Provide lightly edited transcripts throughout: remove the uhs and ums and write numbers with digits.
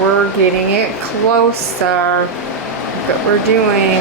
We're getting it closer. Look what we're doing.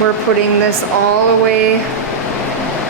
We're putting this all the way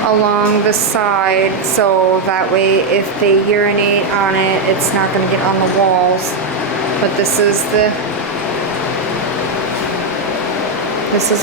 along the side, so that way if they urinate on it, it's not going to get on the walls. But this is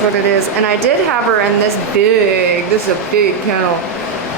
what it is. And I did have her in this is a big kennel,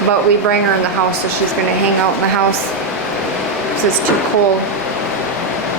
but we bring her in the house, so she's going to hang out in the house because it's too cold,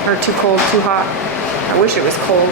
or too cold, too hot. I wish it was cold.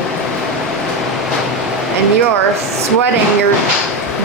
And you're sweating your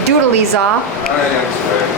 doodlies off. I am sweating.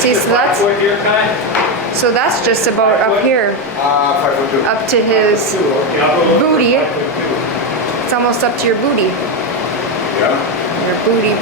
See, so that's just about up here, 5'2". up to his booty. It's almost up to your booty. Yeah. Your booty.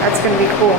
That's gonna be cool.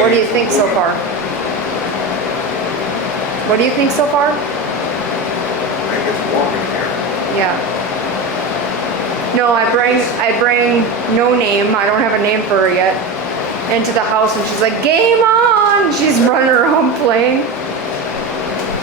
What do you think so far? What do you think so far? I think it's warm in here. Yeah. No, I bring no name. I don't have a name for her yet. Into the house, and she's like, "Game on!" She's running around playing.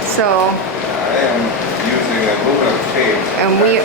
So. I am using aluminum tape. And we.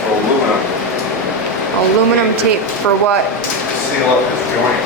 Aluminum tape for what? Seal up this joint.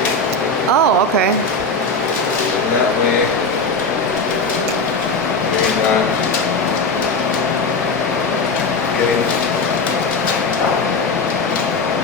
Oh, okay. And that way, getting.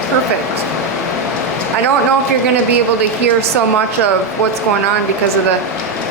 Perfect. I don't know if you're going to be able to hear so much of what's going on because of the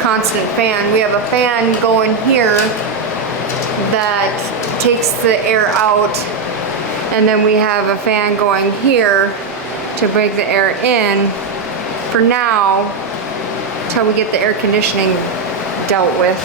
constant fan. We have a fan going here that takes the air out, and then we have a fan going here to bring the air in for now till we get the air conditioning dealt with.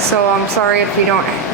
So I'm sorry if you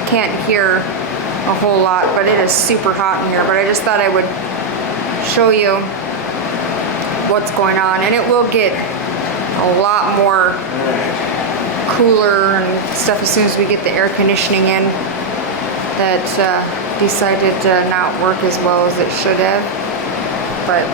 can't hear a whole lot, but it is super hot in here. But I just thought I would show you what's going on, and it will get a lot more cooler and stuff as soon as we get the air conditioning in that decided to not work as well as it should have. But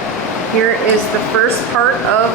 here is the first part of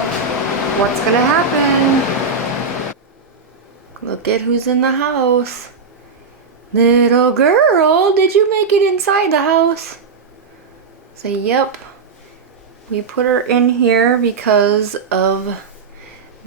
what's gonna happen. Look at who's in the house. Little girl, did you make it inside the house? Say, yep. We put her in here because of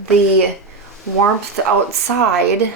the warmth outside,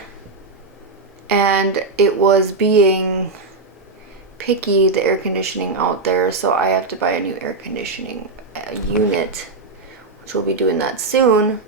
and it was being picky, the air conditioning out there, so I have to buy a new air conditioning unit, which we'll be doing that soon.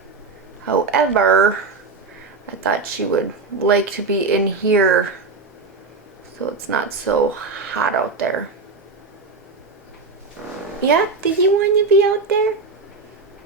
However, I thought she would like to be in here so it's not so hot out there. Yeah, did you want to be out there?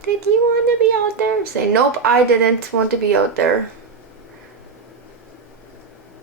Did you want to be out there? Say, nope, I didn't want to be out there.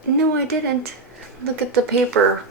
No, I didn't. Look at the paper.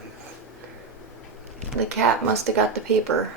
The cat must have got the paper.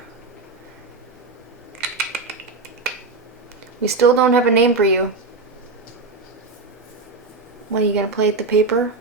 We still don't have a name for you. What, are you gonna play with the paper?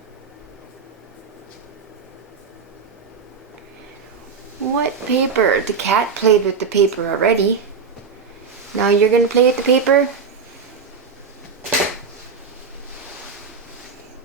What paper? The cat played with the paper already. Now you're gonna play with the paper?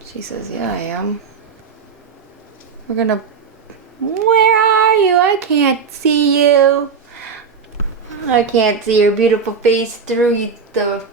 She says, yeah, I am. We're gonna... Where are you? I can't see you. I can't see your beautiful face through the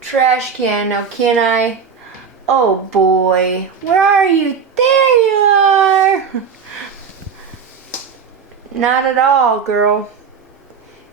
trash can now, can I? Oh boy. Where are you? There you are. Not at all, girl.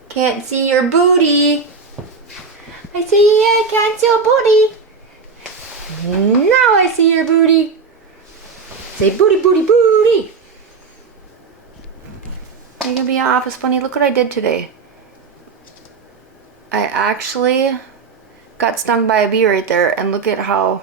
Can't see your booty. I say, yeah, I can't see your booty. Now I see your booty. Say booty, booty, booty. You're gonna be an office bunny. Look what I did today. I actually got stung by a bee right there, and look at how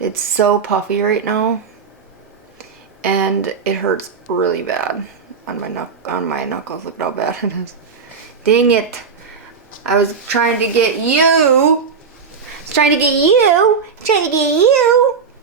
it's so puffy right now. And it hurts really bad on my knuckles. Look at how bad it is. Dang it. I was trying to get you.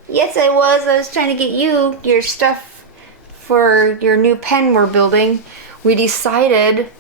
Yes, I was. I was trying to get you your stuff for your new pen we're building. We decided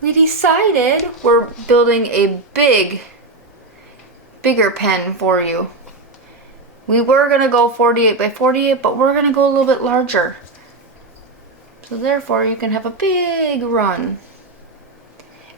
we decided we're building a bigger pen for you. We were gonna go 48 by 48, but we're gonna go a little bit larger. So therefore you can have a big run.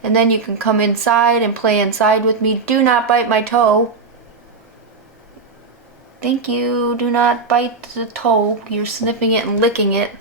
And then you can come inside and play inside with me. Do not bite my toe. Thank you. Do not bite the toe. You're sniffing it and licking it.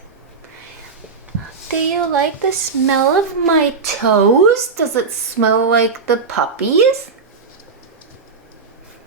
Do you like the smell of my toes? Does it smell like the puppies?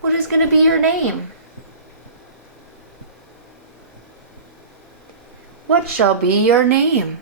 What is going to be your name? What shall be your name?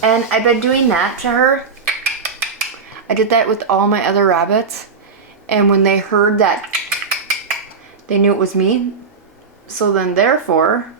And I've been doing that to her. I did that with all my other rabbits. And when they heard that, they knew it was me. So then therefore,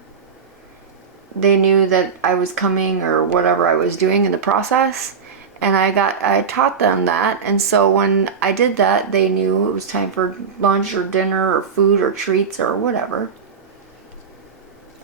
they knew that I was coming or whatever I was doing in the process. And I taught them that. And so when I did that, they knew it was time for lunch or dinner or food or treats or whatever.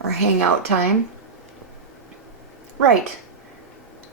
Or hangout time. Right.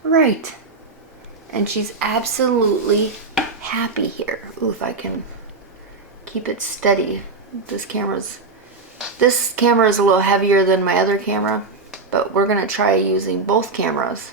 Right. And she's absolutely happy here. Ooh, if I can keep it steady. This camera is a little heavier than my other camera, but we're gonna try using both cameras.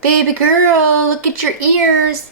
Baby girl, look at your ears.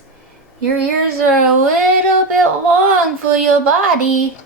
Your ears are a little bit long for your body.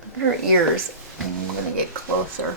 Look at her ears. I'm gonna get closer.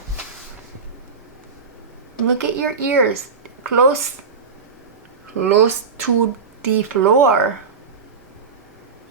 Look at your ears. Close to the floor.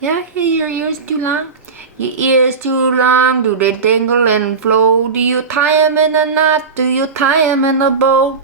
Yeah, your ears too long? Your ears too long, do they dangle and flow? Do you tie 'em in a knot? Do you tie 'em in a bow?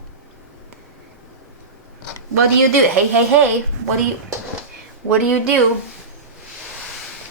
What do you do? Hey, hey, hey. What do you do?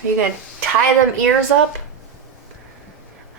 Are you gonna tie them ears up?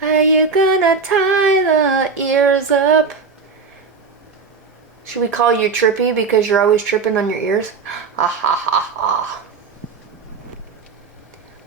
Are you gonna tie the ears up? Should we call you Trippy because you're always tripping on your ears? Ha ha ha ha.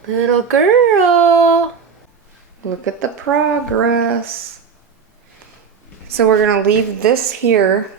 Little girl. Look at the progress. So we're gonna leave this here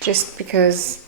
just because,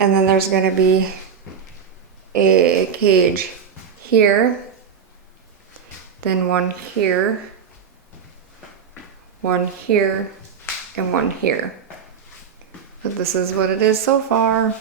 and then there's gonna be a cage here, then one here, and one here. But this is what it is so far.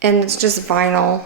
And it's just vinyl.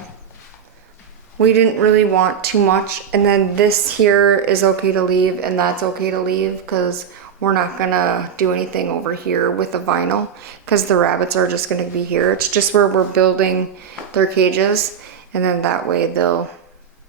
We didn't really want too much. And then this here is okay to leave and that's okay to leave because we're not gonna do anything over here with the vinyl because the rabbits are just gonna be here. It's just where we're building their cages. And then that way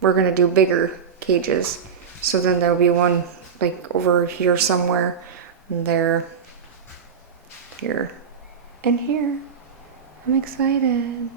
we're gonna do bigger cages. So then there'll be one like over here somewhere, and there, here, and here. I'm excited.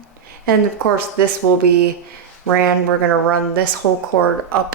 And of course this will be we're gonna run this whole cord up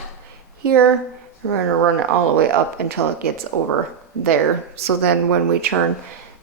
here. We're gonna run it all the way up until it gets over there. So then when we turn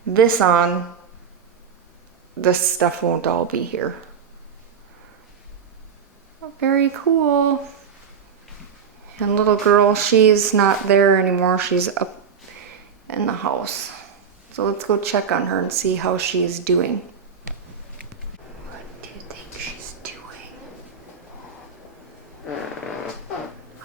this on, this stuff won't all be here. Very cool. And little girl, she's not there anymore. She's up in the house. So let's go check on her and see how she's doing. What do you think she's doing?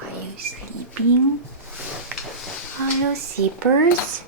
Are you sleeping? Are you sleepers?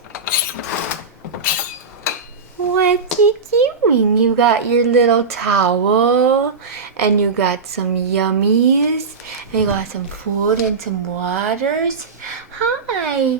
What you doing? You got your little towel and you got some yummies and you got some food and some waters. Hi,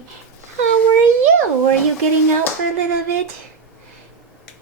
how are you? Are you getting out for a little bit?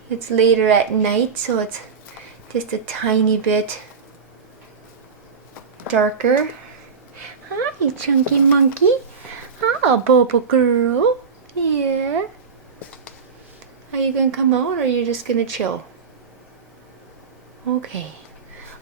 It's later at night, so it's just a tiny bit darker. Hi, chunky monkey. Ah, Bobo girl. Yeah. Are you gonna come out or are you just gonna chill? Okay.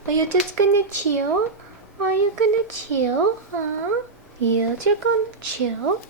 Are you just gonna chill? Are you gonna chill? Huh? Yeah, you're gonna chill.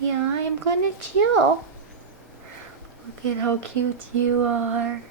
Yeah, I'm gonna chill. Look at how cute you are.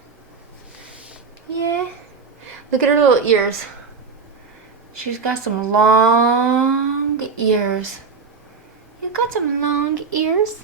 Yeah. Look at her little ears. She's got some long ears. You got some long ears.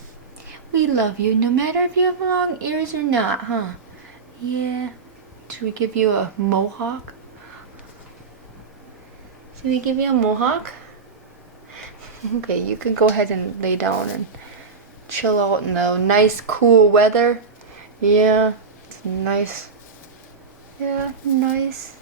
We love you no matter if you have long ears or not, huh? Yeah. Should we give you a mohawk? Should we give you a mohawk? Okay, you can go ahead and lay down and chill out in the nice cool weather. Yeah, it's nice. Yeah, nice.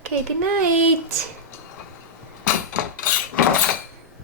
Okay, good night.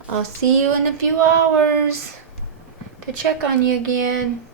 I'll see you in a few hours to check on you again.